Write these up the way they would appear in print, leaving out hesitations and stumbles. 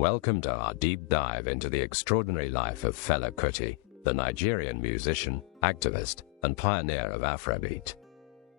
Welcome to our deep dive into the extraordinary life of Fela Kuti, the Nigerian musician, activist, and pioneer of Afrobeat.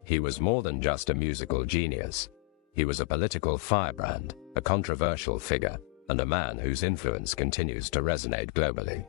He was more than just a musical genius. He was a political firebrand, a controversial figure, and a man whose influence continues to resonate globally.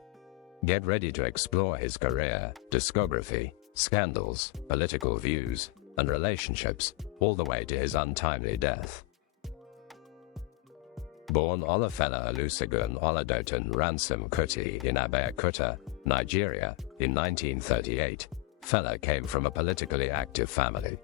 Get ready to explore his career, discography, scandals, political views, and relationships, all the way to his untimely death. Born Olufella Olusegun Oladotan Ransom Kuti in Abeokuta, Nigeria, in 1938, Fela came from a politically active family.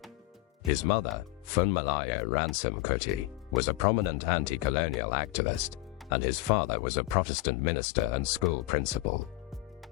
His mother, Funmilayo Ransom Kuti, was a prominent anti-colonial activist, and his father was a Protestant minister and school principal.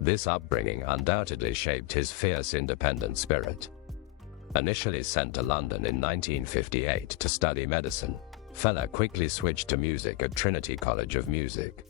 This upbringing undoubtedly shaped his fierce independent spirit. Initially sent to London in 1958 to study medicine, Fela quickly switched to music at Trinity College of Music.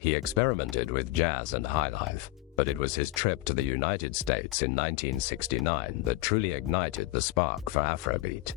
He experimented with jazz and highlife, but it was his trip to the United States in 1969 that truly ignited the spark for Afrobeat.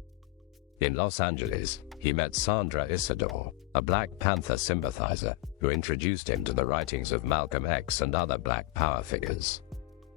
In Los Angeles, he met Sandra Isidore, a Black Panther sympathizer, who introduced him to the writings of Malcolm X and other Black Power figures.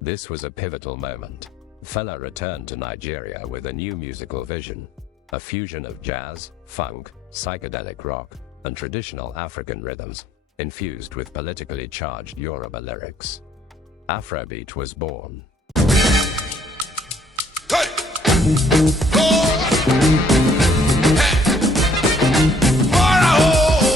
This was a pivotal moment. Fela returned to Nigeria with a new musical vision, a fusion of jazz, funk, psychedelic rock, and traditional African rhythms, infused with politically charged Yoruba lyrics. Afrobeat was born.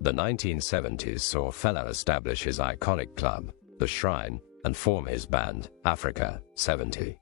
The 1970s saw Fela establish his iconic club, The Shrine, and form his band, Africa 70.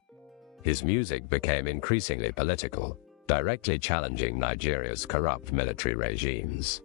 His music became increasingly political, directly challenging Nigeria's corrupt military regimes.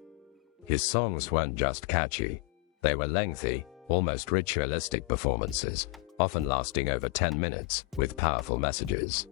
His songs weren't just catchy, they were lengthy, almost ritualistic performances, often lasting over 10 minutes, with powerful messages.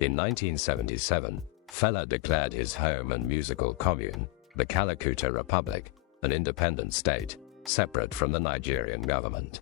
In 1977, Fela declared his home and musical commune, the Calacuta Republic, an independent state, separate from the Nigerian government.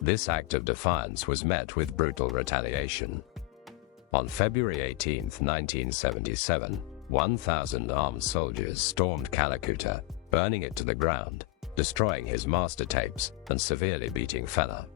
This act of defiance was met with brutal retaliation. On February 18, 1977, 1,000 armed soldiers stormed Calacuta, burning it to the ground, destroying his master tapes, and severely beating Fela.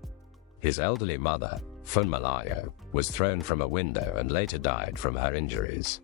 His elderly mother, Funmilayo, was thrown from a window and later died from her injuries.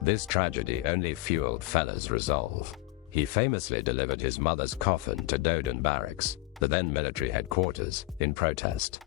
This tragedy only fueled Fela's resolve. He famously delivered his mother's coffin to Doden Barracks, the then military headquarters, in protest.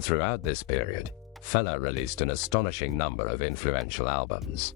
Throughout this period, Fela released an astonishing number of influential albums.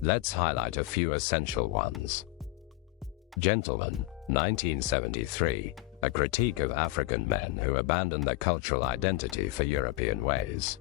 Let's highlight a few essential ones. Gentleman, 1973, a critique of African men who abandon their cultural identity for European ways.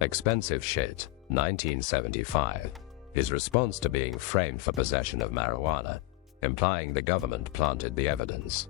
Expensive Shit, 1975, his response to being framed for possession of marijuana, implying the government planted the evidence.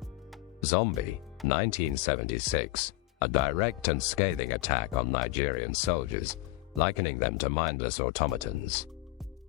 Zombie, 1976, a direct and scathing attack on Nigerian soldiers, likening them to mindless automatons.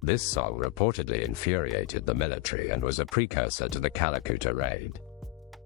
This song reportedly infuriated the military and was a precursor to the Calacuta raid.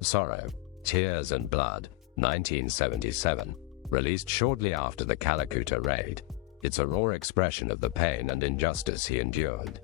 Sorrow, Tears and Blood, 1977, released shortly after the Calacuta raid. It's a raw expression of the pain and injustice he endured.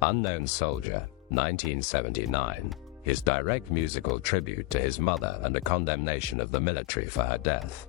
Unknown Soldier, 1979, his direct musical tribute to his mother and a condemnation of the military for her death.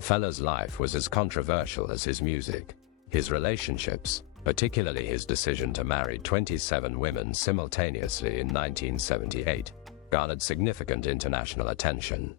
Fela's life was as controversial as his music. His relationships, particularly his decision to marry 27 women simultaneously in 1978, garnered significant international attention.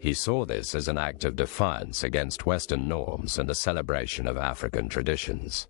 He saw this as an act of defiance against Western norms and a celebration of African traditions.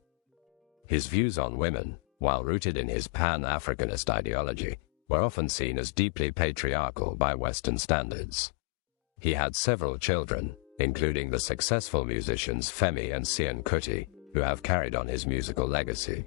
His views on women, while rooted in his Pan-Africanist ideology, were often seen as deeply patriarchal by Western standards. He had several children, including the successful musicians Femi and Sian Kuti, who have carried on his musical legacy.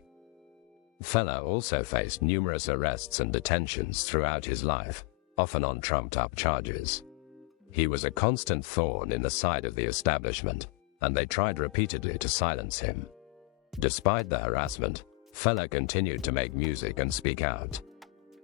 Fela also faced numerous arrests and detentions throughout his life, often on trumped-up charges. He was a constant thorn in the side of the establishment, and they tried repeatedly to silence him. Despite the harassment, Fela continued to make music and speak out.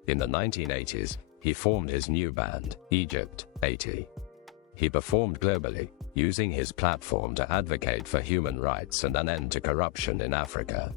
In the 1980s, he formed his new band, Egypt 80. He performed globally, using his platform to advocate for human rights and an end to corruption in Africa.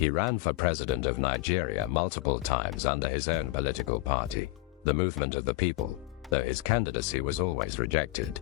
He ran for president of Nigeria multiple times under his own political party, the Movement of the People, though his candidacy was always rejected.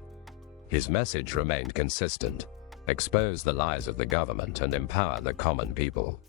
His message remained consistent: expose the lies of the government and empower the common people.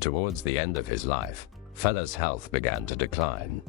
Towards the end of his life, Fela's health began to decline.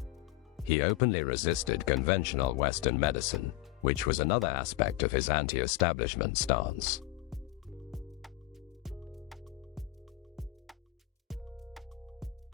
He openly resisted conventional Western medicine, which was another aspect of his anti-establishment stance.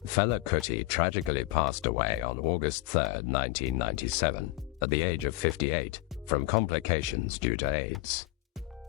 Fela Kuti tragically passed away on August 3, 1997, at the age of 58, from complications due to AIDS.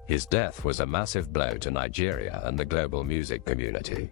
His death was a massive blow to Nigeria and the global music community.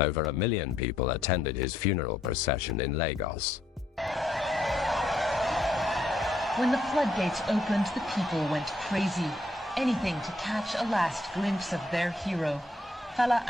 Over 1 million people attended his funeral procession in Lagos. When the floodgates opened, the people went crazy. Anything to catch a last glimpse of their hero. Fela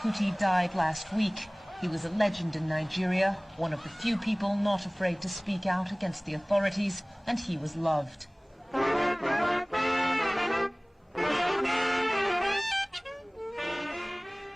Kuti died last week. He was a legend in Nigeria, one of the few people not afraid to speak out against the authorities, and he was loved.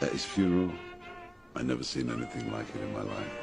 At his funeral, I never seen anything like it in my life.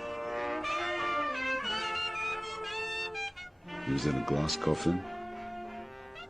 He was in a glass coffin,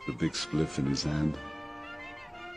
with a big spliff in his hand,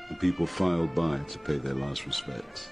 and people filed by to pay their last respects.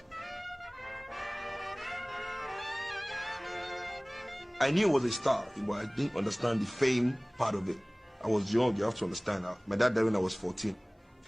I knew it was a star, but I didn't understand the fame part of it. I was young, you have to understand that. My dad died when I was 14.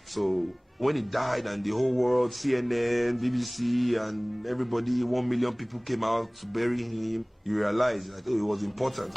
So when he died and the whole world, CNN, BBC, and everybody, 1 million people came out to bury him, you realize that it was important.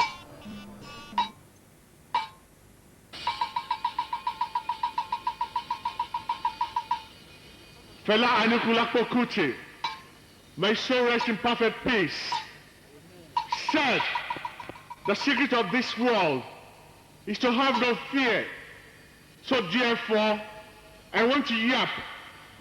Fela Kuti, may soul rest in perfect peace, said, the secret of this world is to have no fear. So therefore, I want to yap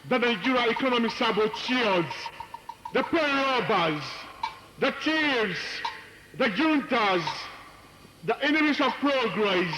that the Nigeria economy saboteurs, the pay robbers, the thieves, the juntas, the enemies of progress,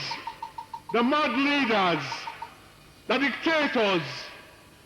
the mad leaders, the dictators,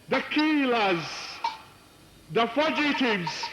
the killers, the fugitives.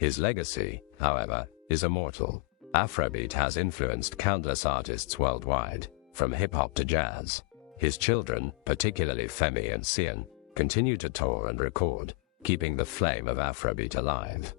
His legacy, however, is immortal. Afrobeat has influenced countless artists worldwide, from hip-hop to jazz. His children, particularly Femi and Sian, continue to tour and record, keeping the flame of Afrobeat alive.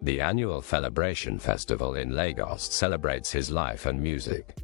The annual Felabration Festival in Lagos celebrates his life and music.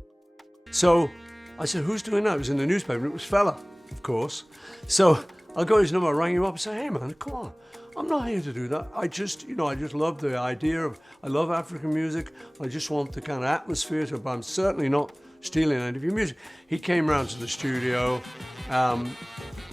So I said, who's doing that? It was in the newspaper. It was Fela, of course. So I got his number, I rang him up and said, hey man, come on. I'm not here to do that. I just love the idea of, I love African music. I just want the kind of atmosphere to it, but I'm certainly not stealing any of your music. He came round to the studio and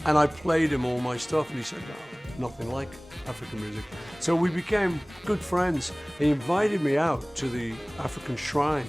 I played him all my stuff and he said, no, nothing like African music. So we became good friends. He invited me out to the African Shrine,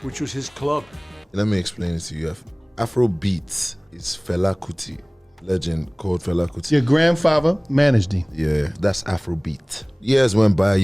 which was his club. Let me explain it to you. Afrobeat is Fela Kuti. Legend called Fela Kuti. Your grandfather managed him. Yeah, that's Afrobeat. Years went by.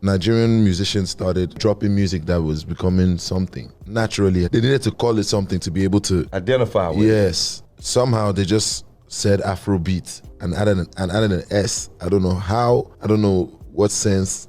Nigerian musicians started dropping music that was becoming something. Naturally, they needed to call it something to be able to identify with. Yes. Somehow they just said Afrobeat and added an S. I don't know how, I don't know what sense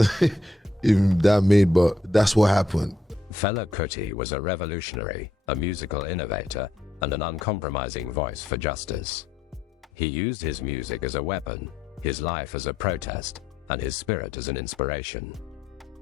even that made, but that's what happened. Fela Kuti was a revolutionary, a musical innovator, and an uncompromising voice for justice. He used his music as a weapon, his life as a protest, and his spirit as an inspiration.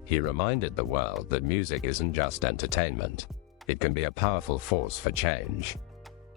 He reminded the world that music isn't just entertainment, it can be a powerful force for change.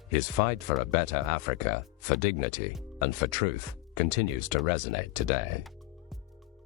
His fight for a better Africa, for dignity, and for truth continues to resonate today.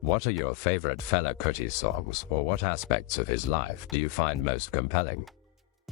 What are your favorite Fela Kuti songs, or what aspects of his life do you find most compelling?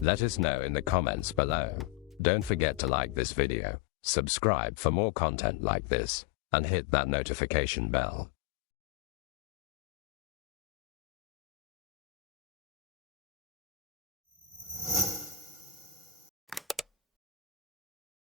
Let us know in the comments below. Don't forget to like this video, subscribe for more content like this, and hit that notification bell.